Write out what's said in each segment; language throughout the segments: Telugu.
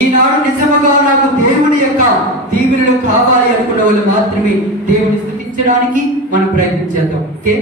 ఈనాడు నిజముగా నాకు దేవుని యొక్క దీవెనలు కావాలి అనుకున్న వాళ్ళు మాత్రమే దేవుని స్తుతించడానికి మనం ప్రయత్నం చేద్దాం. ఓకే,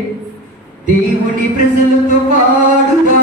దేవుని ప్రజలతో పాడుగా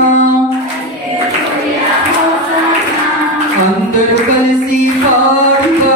అందరూ కలిసి పాడుగా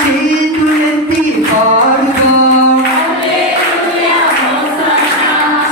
చేతులెత్తి పాడుగా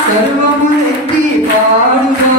సర్వము ఎత్తి పాడుగా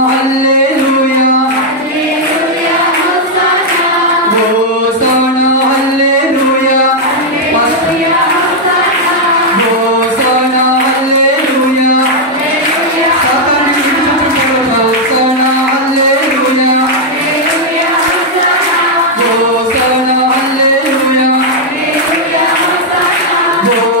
Oh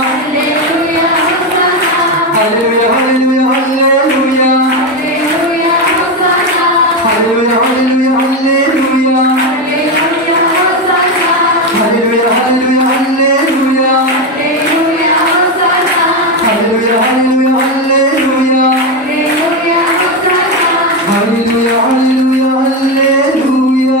హల్లెలూయా హల్లెలూయా హల్లెలూయా.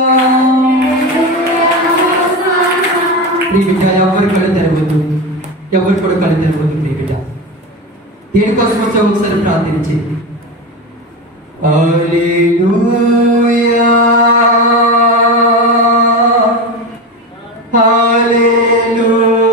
ప్రియబిడ్డ ఎవరు కళ్ళు తెరవద్దు, ఎవరు కూడా కళ్ళు తెరవద్దు. ప్రియబిడ్డ దేనికోసం వచ్చావు ఒకసారి ప్రార్థించేది. హల్లెలూయా hallelujah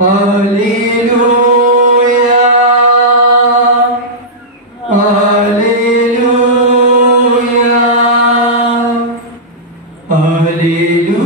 hallelujah hallelujah hallelujah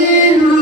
hallelujah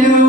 hallelujah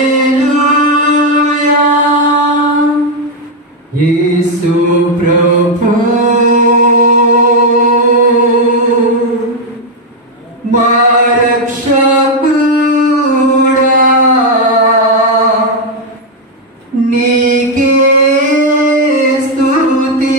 హల్లెలూయా. యేసు ప్రభు మా రక్షకుడా, నీకే స్తుతి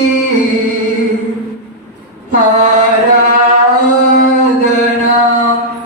ఆరాధన.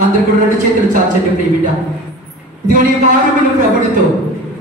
అందరూ కూడా రెండు చేతులు చాచండి ప్రియబిడ్డ. ఇదిగో నీ భారములు ప్రభుడితో,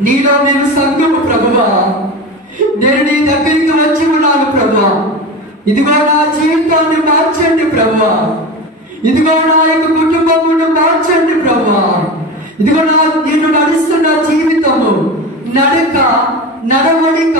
నీలో నేను సంఘము ప్రభువా, నేను నీ దగ్గరికి వచ్చి ఉన్నాను ప్రభువా. ఇదిగో నా జీవితాన్ని మార్చండి ప్రభువా. ఇదిగో నా యొక్క కుటుంబమును మార్చండి ప్రభువా. ఇదిగో నేను నడుస్తున్న జీవితము, నడక, నడవడిక,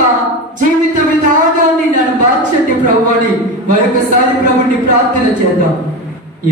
జీవిత విధానాన్ని నన్ను మార్చండి ప్రభు అని మరొకసారి ప్రభుని ప్రార్థన చేద్దాం.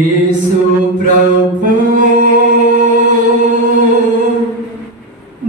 యేసు ప్రభు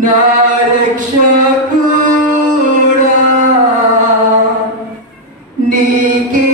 నా రక్షకుడా, నీకే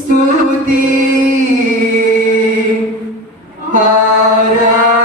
స్తుతి ఆరాధన.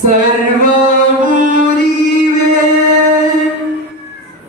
సర్వము నీవే,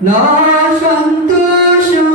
నా సంతోషం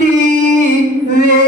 నీవే,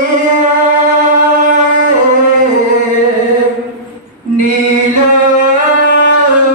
నీలో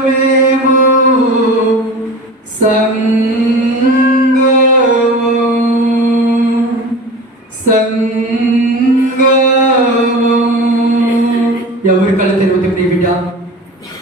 మేము ఎవరి కళ్ళు తెరుగుతుంది బిడ్డ?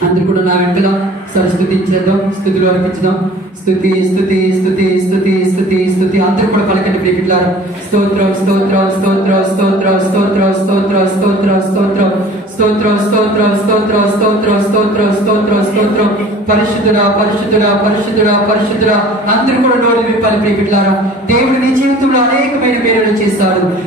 అందరు కూడా నా వెంకల సరస్వతించేద్దాం, స్థుతులు అర్పించుదాం. స్తుతి స్తుతి స్తుతి స్తుతి స్తుతి స్తుతి. అందరూ కూడా పలకండి ప్రియబిడ్డలారా. స్తోత్రం స్తోత్రం స్తోత్రం స్తోత్రం స్తోత్రం స్తోత్రం స్తోత్రం స్తోత్రం స్తోత్రం స్తోత్రం స్తోత్రం స్తోత్రం స్తోత్రం స్తోత్రం స్తోత్రం. పరిశుద్ధుడా పరిశుద్ధుడా పరిశుద్ధుడా పరిశుద్ధుడా. అందరూ కూడా నోరు విప్పాలి ప్రియబిడ్డలారా. దేవుడు నీ జీవితంలో అనేకమైన మేలులు చేస్తాడు.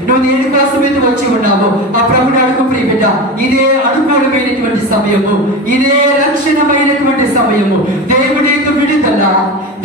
నువ్వు దేని కోసమైతే వచ్చి ఉన్నావో ఆ ప్రభుని అడుగు ప్రియబిడ్డ. ఇదే అనుకూలమైనటువంటి సమయము, ఇదే రక్షణమైనటువంటి సమయము. దేవుడి యొక్క విడుదల,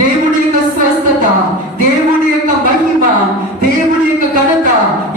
దేవుడి యొక్క స్వస్థత, దేవుడి యొక్క మహిమ, దేవుడి యొక్క ఘనత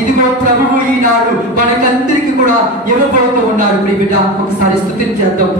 ఇదిగో ప్రభువు ఈనాడు మనకందరికీ కూడా ఇవ్వబోతూ ఉన్నారు ప్రియబిడ్డ. ఒకసారి స్తుతిని చేద్దాం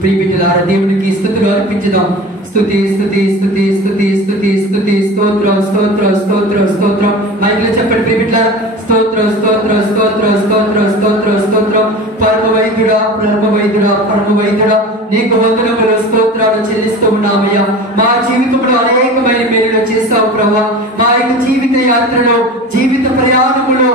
ప్రియబిడ్డలారా. దేవునికి స్తుతులు అర్పించుదాం. స్తుతి స్తుతి స్తుతి స్తుతి స్తుతి స్తుతి స్తోత్రం స్తోత్రం స్తోత్రం స్తోత్రం. మైకులో చెప్పండి ప్రియబిడ్డలారా. స్తోత్రం స్తోత్రం స్తోత్రం స్తోత్రం స్తోత్రం స్తోత్రం. పరమ వైద్యుడా పరమ వైద్యుడా పరమ వైద్యుడా, నీకు వందనములు స్తోత్రాలు చెల్లిస్తూ ఉన్నామయ్యా. మా జీవితంలో అనేకమైన మేలులు చేస్తావు ప్రభా. మా యొక్క జీవిత యాత్రలో, జీవిత ప్రయాణములో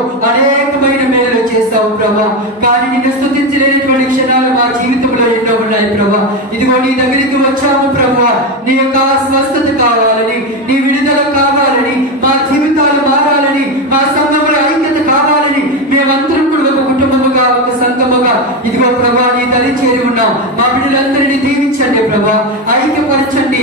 అనేకమైన మేలులు చేస్తావు ప్రభా. కానీ నిన్ను స్తుతించలేనటువంటి క్షణాలు మా జీవితంలో ఎన్నో ఉన్నాయి ప్రభా. ఇదిగో నీ దగ్గరికి వచ్చాము ప్రభా. నీ యొక్క స్వస్థత కావాలని, నీ విడుదల కావాలని, మా జీవితాలు మారాలని, మా సంఘముల ఐక్యత కావాలని మేమందరం కూడా ఒక కుటుంబముగా, ఒక సంఘముగా ఇదిగో ప్రభా నీ దరి చేరి ఉన్నాం. మా బిడ్డలందరినీ దీవించండి ప్రభా, ఐక్యపరచండి,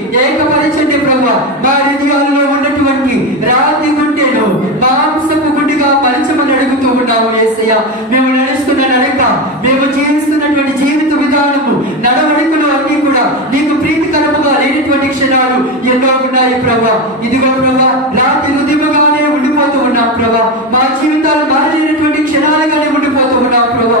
ఏకపరచండి ప్రభా. మా హృదయాలలో ఉన్నటువంటి రాతి గుండెను మాంసపు గుండెగా మలచమని అడుగుతూ ఉన్నాము యేసయ్య. మేము నడుస్తున్న నడక, మేము జీవిస్తున్నటువంటి జీవిత విధానము, నడవడికలు అన్ని కూడా నీకు ప్రీతికరముగా లేనటువంటి క్షణాలు ఎన్నో ఉన్నాయి ప్రభా. ఇదిగో ప్రభా రాతి హృదయముగానే ఉండిపోతూ ఉన్నాం ప్రభా. మా జీవితాలు మారలేనటువంటి క్షణాలుగానే ఉండిపోతూ ఉన్నాం ప్రభా.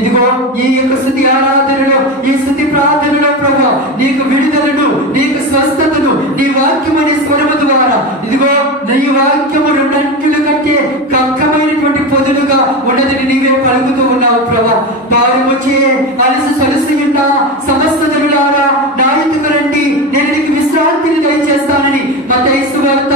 ఇదిగో ఈ యొక్క స్తుతి ఆరాధనలో, ఈ స్తుతి ప్రార్థనలో ప్రభా నీకు విడుదలను, నీకు స్వస్థతను నీ వాక్యం అనే స్వరము ద్వారా ఇదిగో నీ వాక్యము రెండంచుల కంటే కక్కమైనటువంటి పొదులుగా ఉన్నదని నీవే పలుకుతూ ఉన్నావు ప్రభా. భారమొచ్చే అలసి సొలసి ఉన్న సమస్త జనులారా నా యొద్దకు రండి, నేను నీకు విశ్రాంతిని దయచేస్తానని మత్తయి సువార్త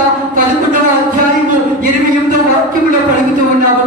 11వ అధ్యాయము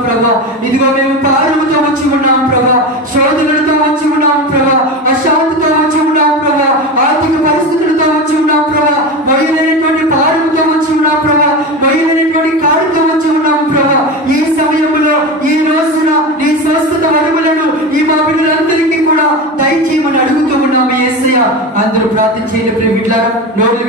ప్రభా. ఇదిగో మేము పారులతో వచ్చి ఉన్నాం ప్రభా, శోధనలతో వచ్చి ఉన్నాం ప్రభా, అశాంతితో వచ్చి ఉన్నాం ప్రభా, ఆర్థిక పరిస్థితులతో వచ్చి ఉన్నాం ప్రభా, బయలుదేరేటువంటి పారులతో వచ్చి ఉన్నాం ప్రభా, బయలుదేరేటువంటి కారుతో వచ్చి ఉన్నాం ప్రభా. ఈ సమయంలో ఈ రోజున నీ స్వస్థత వరములను ఈ మా బిడ్డలందరికీ కూడా దయచేయమని అడుగుతూ ఉన్నాము యేసయ్య. అందరూ ప్రార్థన చేయండి ప్రియ బిడ్డలారా, నోళ్ళు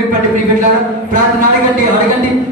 విప్పండి ప్రియ బిడ్డలారా, ప్రార్థన అడగండి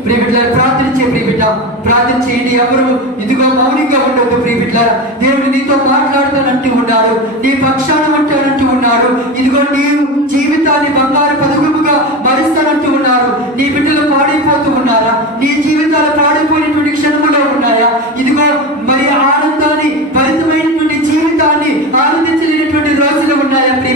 ప్రియ బిడ్డలారా, ప్రార్థించే ప్రియ బిడ్డ ప్రార్థన చేయండి. ఎవరు ఇదిగో మౌనిగా ఉండొద్దు ప్రియ బిడ్డలారా. దేవుడు నీతో మాట్లాడతానంటూ ఉన్నారు, నీ పక్షాన ఉంటానంటూ ఉన్నారు. ఇదిగో నీ జీవితాన్ని బంగారు పదగుముగా మరుస్తానంటూ ఉన్నారు. నీ బిడ్డలు పాడైపోతూ ఉన్నారా? నీ జీవితాలు పాడైపోయినటువంటి క్షణములో ఉన్నాయా? ఇదిగో మరి ఆనందాన్ని భరితమైనటువంటి జీవితాన్ని ఆనందించలేనటువంటి రోజులు ఉన్నాయా ప్రియ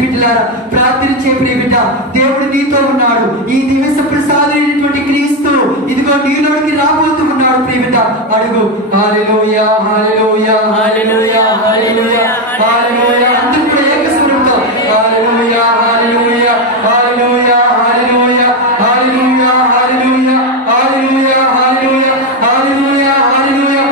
బిడ్డలారా? ప్రార్థించే ప్రియ బిడ్డ, దేవుడు నీతో ఉన్నాడు. ఈ దివస ప్రసాదమైనటువంటి క్రీస్తు ఇదిగో నీలోకి రాబోతూ ఉన్నాడు ప్రియ బిడ్డ. అడుగు. హల్లెలూయా హల్లెలూయా హల్లెలూయా హల్లెలూయా హల్లెలూయా. అందరూ కూడా ఏక స్వరంతో hallelujah hallelujah hallelujah hallelujah hallelujah hallelujah hallelujah hallelujah hallelujah hallelujah.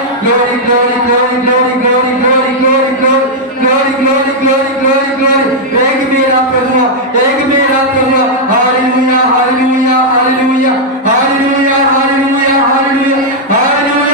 Glory glory glory glory glory glory glory glory glory glory glory glory. ఏక మేరా ప్రభువా, ఏక మేరా ప్రభువా. హల్లెలూయా hallelujah hallelujah hallelujah hallelujah hallelujah hallelujah hallelujah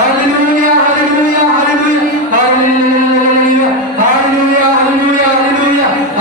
hallelujah hallelujah hallelujah hallelujah hallelujah hallelujah hallelujah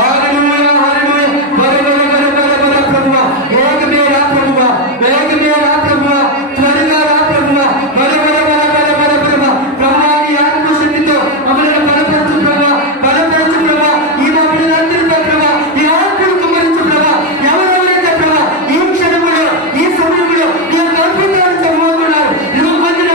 hallelujah హల్లెలూయా. బర బర బర బర బర ప్రభువా, ఏక మేరా ప్రభువా, ఏక మేరా ప్రభువా. త్వరగా రా ప్రభువా, బర బర బర బర బర ప్రభువా. ప్రభువా నీ ఆత్మశక్తితో మమ్మల్ని బలపరచు ప్రభువా, బలపరచు ప్రభువా. ఈ మా పిల్లలందరితో ప్రభువా నీ ఆత్మను కుమ్మరించు ప్రభువా. ఎవరెవరైతే ప్రభువా ఈ క్షణములో ఈ సమయంలో నీ యొక్క అద్భుతాలు చెప్పబోతున్నారు, నువ్వు మందిని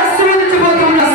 ఆశీర్వదించబోతున్నారు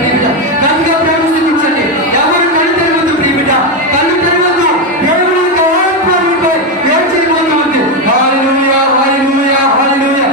ప్రియ. కనుక ప్రవేశించండి. ఎవరు కళ్ళు తెరవద్దు ప్రియ బిడ్డ, కళ్ళు తెరవద్దు. దేవుని యొక్క ఆత్మ మీపై వేచిపోతుంది. హల్లెలూయా హల్లెలూయా హల్లెలూయా.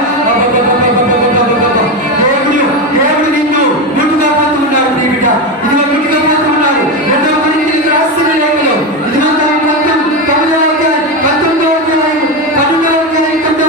దేవుడు నిన్ను ముట్టుగా పోతున్నాడు ప్రియ బిడ్డ. ఇదిగో ముట్టుగా పోతున్నాడు. 2వ కొరింథీయులకు రాసిన లేఖలో ఇదిగో 9వ అధ్యాయం 19వ అధ్యాయం 12వ అధ్యాయం 9వ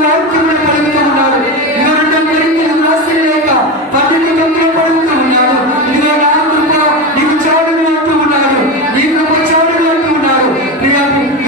వాక్యంలో పలుకుతూ ఉన్నాడు. ఇదిగో 2వ కొరింథీయులకు రాసిన లేఖ 12:9 పలుకుతూ ఉన్నాడు. ఇదిగో నా కృప నీకు చాలును అంటూ ఉన్నాడు, నీ కృప చాలును అంటూ ఉన్నాడు. ప్రియ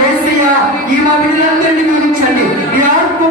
యేసయ్య, ఈ మా బిడ్డలందరినీ గురించండి. ఈ ఆత్మ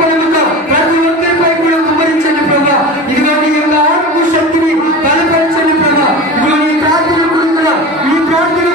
బలముతో ప్రతి ఒక్కరిపై కూడా కుమ్మరించండి ప్రభా. ఇదిగో నీ యొక్క ఆత్మ శక్తిని బలపరచండి ప్రభా. ఇదిగో ఈ ప్రార్థన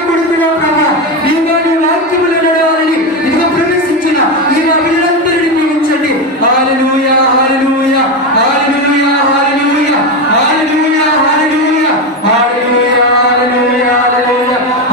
కొడుతున్నా ప్రభా. ఇదిగో నీ వాక్యములు నడవాలని ఇదిగో ప్రవేశించిన ఈ మా బిడ్డలందరినీ దీవించండి. హల్లెలూయా hallelujah hallelujah hallelujah hallelujah hallelujah hallelujah hallelujah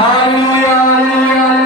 hallelujah hallelujah hallelujah hallelujah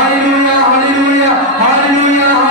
hallelujah hallelujah hallelujah hallelujah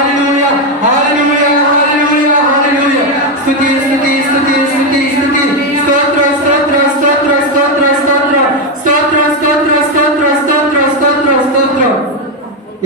hallelujah హల్లెలూయా. స్తుతి స్తుతి స్తుతి స్తుతి స్తుతి. స్తోత్ర స్తోత్ర స్తోత్ర స్తోత్ర స్తోత్ర స్తోత్ర స్తోత్ర స్తోత్ర స్తోత్ర స్తోత్ర స్తోత్ర.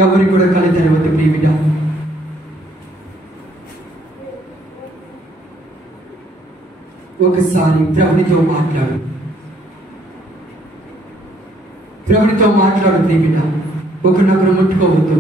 ఎవరికి కూడా కళ్ళు తెరవద్దు ప్రియ బిడ్డ. ఒకసారి ప్రభునితో మాట్లాడు ప్రియ బిడ్డ. ఒకరినొకరు ముట్టుకోవద్దు.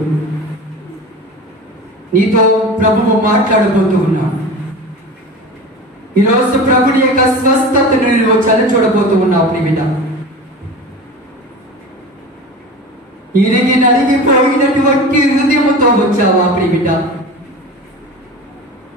నీతో ప్రభువు మాట్లాడబోతూ ఉన్నాడు. ఈరోజు ప్రభుని యొక్క స్వస్థతను నువ్వు చలి చూడబోతూ ఉన్నావు ప్రియ బిడ్డ. ఇరిగి నలిగిపోయినటువంటి హృదయముతో వచ్చావా ప్రియ బిడ్డ?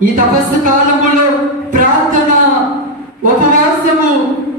ఈ తపస్సు కాలములో ప్రార్థన, ఉపవాసము,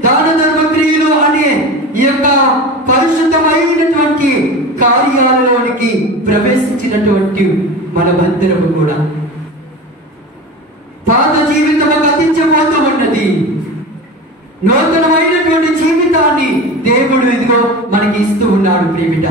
దాన ధర్మ క్రియలు అనే ఈ యొక్క పరిశుద్ధమైనటువంటి కార్యాలలోనికి ప్రవేశించినటువంటి మనమందరము కూడా పాత జీవితము గతించబోతూ ఉన్నది. నూతనమైనటువంటి జీవితాన్ని దేవుడు ఇదిగో మనకి ఇస్తూ ఉన్నాడు ప్రియ బిడ్డ.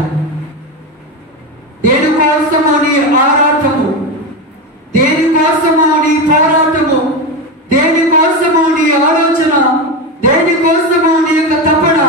దేనికోసము నీ ఆరాటము, దేనికోసము నీ పోరాటము, దేనికోసము నీ ఆలోచన, దేనికోసము నీ యొక్క తపన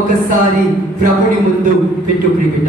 ఒకసారి ప్రభుని ముందు పెట్టు ప్రియ బిడ్డ.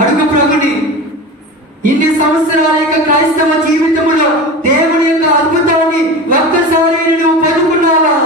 అడుగు ప్రభుని. ఇన్ని సంవత్సరాల యొక్క క్రైస్తవ జీవితంలో దేవుని యొక్క అద్భుతాన్ని ఒక్కసారి నువ్వు పొందుకున్నావా?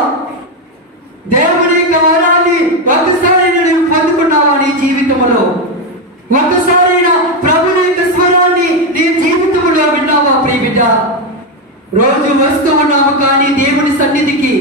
దేవుని యొక్క వరాన్ని ఒక్కసారి నువ్వు పొందుకున్నావా నీ జీవితంలో? ఒక్కసారైనా ప్రభుని యొక్క స్వరాన్ని నీ జీవితంలో విన్నావా ప్రియ బిడ్డ? నువ్వు వస్తూ ఉన్నావు కానీ దేవుని సన్నిధికి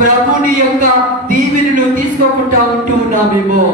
ప్రభుని యొక్క దీవెనలు తీసుకోకుండా ఉంటూ ఉన్నామేమో.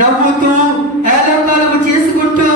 నవ్వుతూ ఏలకాలము చేసుకుంటూ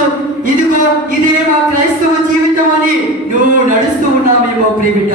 ఇదిగో ఇదే మా క్రైస్తవ జీవితం అని నువ్వు నడుస్తూ ఉన్నామేమో ప్రియబిడ్డ.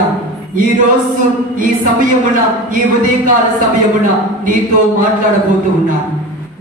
ఈ రోజు ఈ సమయమున, ఈ ఉదయకాల సమయమున నీతో మాట్లాడబోతూ ఉన్నాను.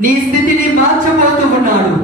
నీ స్థితిని మార్చబోతూ ఉన్నాడు.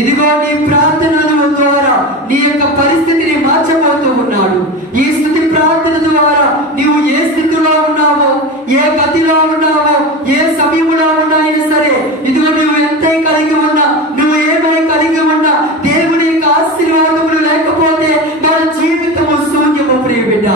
ఇదిగో నీ ప్రార్థనల ద్వారా నీ యొక్క పరిస్థితిని మార్చబోతూ ఉన్నాడు. ఈ స్థితి ప్రార్థన ద్వారా నీవు ఏ స్థితిలో ఉన్నావో, ఏ గతిలో ఉన్నావో, ఏ సమయంలో ఉన్నాయని సరే, ఇదిగో నువ్వు ఎంత కలిగి ఉన్నా, నువ్వు ఏమై కలిగి ఉన్నా, దేవుని యొక్క ఆశీర్వాదములు లేకపోతే మన జీవితము శూన్యము ప్రియబిడ్డ.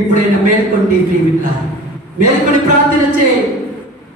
ఇప్పుడైనా మేల్కొండి ప్రియబిడ్డ, మేల్కొని ప్రార్థన చేయి.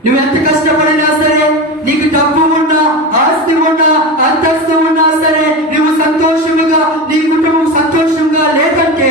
నువ్వెంత కష్టపడినా సరే, నీకు డబ్బు ఉన్నా, ఆస్తి ఉన్నా, అంతస్తు ఉన్నా సరే, నువ్వు సంతోషముగా, నీ కుటుంబం సంతోషంగా లేదంటే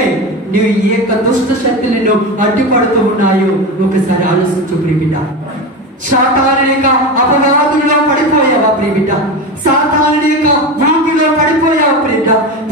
నువ్వు ఏ దుష్ట శక్తులను అడ్డుపడుతూ ఉన్నాయో ఒకసారి ఆలోచించు ప్రియబిడ్డ. సాతాను యొక్క అపవాదుల్లో పడిపోయావా ప్రియబిడ్డ? సాతాను యొక్క ఊపిలో పడిపోయావా ప్రియబిడ్డ?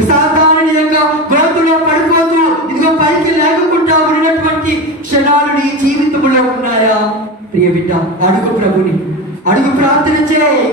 సాతాను యొక్క గోతులో పడిపోతూ ఇదిగో పైకి లేకుండా ఉన్నటువంటి క్షణాలు నీ జీవితంలో ఉన్నాయా ప్రియబిడ్డ? అడుగు ప్రభుని, అడుగు ప్రార్థన చేయి.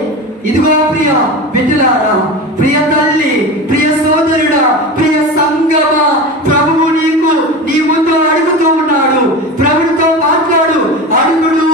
ఇదిగో ప్రియ బిడ్డలారా, ప్రియ తల్లి, ప్రియ సోదరుడా, ప్రియ సంగమా, ప్రభువు నీకు నీ ముందు అడుగుతూ ఉన్నాడు. ప్రభునితో మాట్లాడు. అడుగుడు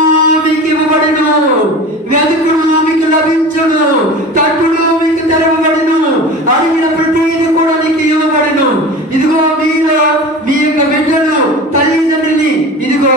మీకు ఇవ్వబడును, వెతుకుడు మీకు లభించును, తట్టుడు మీకు తెరవబడును, అడిగిన ప్రతిదీ కూడా నీకు ఇవ్వబడును. ఇదిగో మీరు మీ యొక్క బిడ్డలు తల్లిదండ్రుని ఇదిగో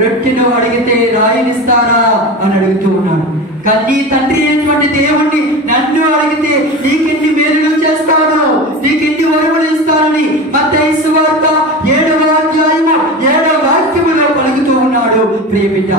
రొట్టెను అడిగితే రాయినిస్తారా అని అడుగుతూ ఉన్నాడు. కానీ నీ తండ్రి అయినటువంటి దేవుణ్ణి నన్ను అడిగితే నీకెన్ని మేలులు చేస్తాను, నీకెన్ని వరములు ఇస్తానని మత్తయి సువార్త 7వ అధ్యాయము 7వ వాక్యములో పలుకుతూ ఉన్నాడు ప్రియబిడ్డ.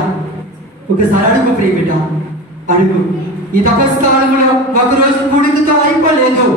ఒకసారి అడుగు ప్రియబిడ్డ, అడుగు. ఈ తపస్కాలములో ఒకరోజు పుడికతో అయిపోలేదు.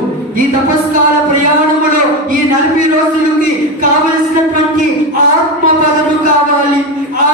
ఈ తపస్కాల ప్రయాణములో ఈ 40 రోజులకి కావలసినటువంటి ఆత్మ బలము కావాలి,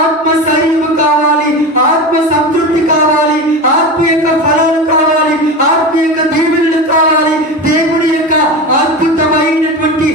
ఆత్మ శరీరము కావాలి, ఆత్మ సంతృప్తి కావాలి, ఆత్మ యొక్క ఫలాలు కావాలి, ఆత్మ యొక్క దీవెనలు కావాలి, దేవుని యొక్క అద్భుతమైనటువంటి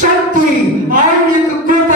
శక్తి, ఆయన యొక్క కృప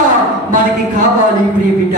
మనకి కావాలి ప్రియబిడ్డ.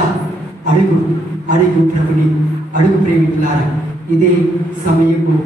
అడుగు, అడుగు ప్రభుని, అడుగు ప్రియబిడ్డలారా. ఇదే సమయము,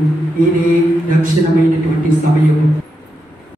ఇదే రక్షణమైనటువంటి సమయము.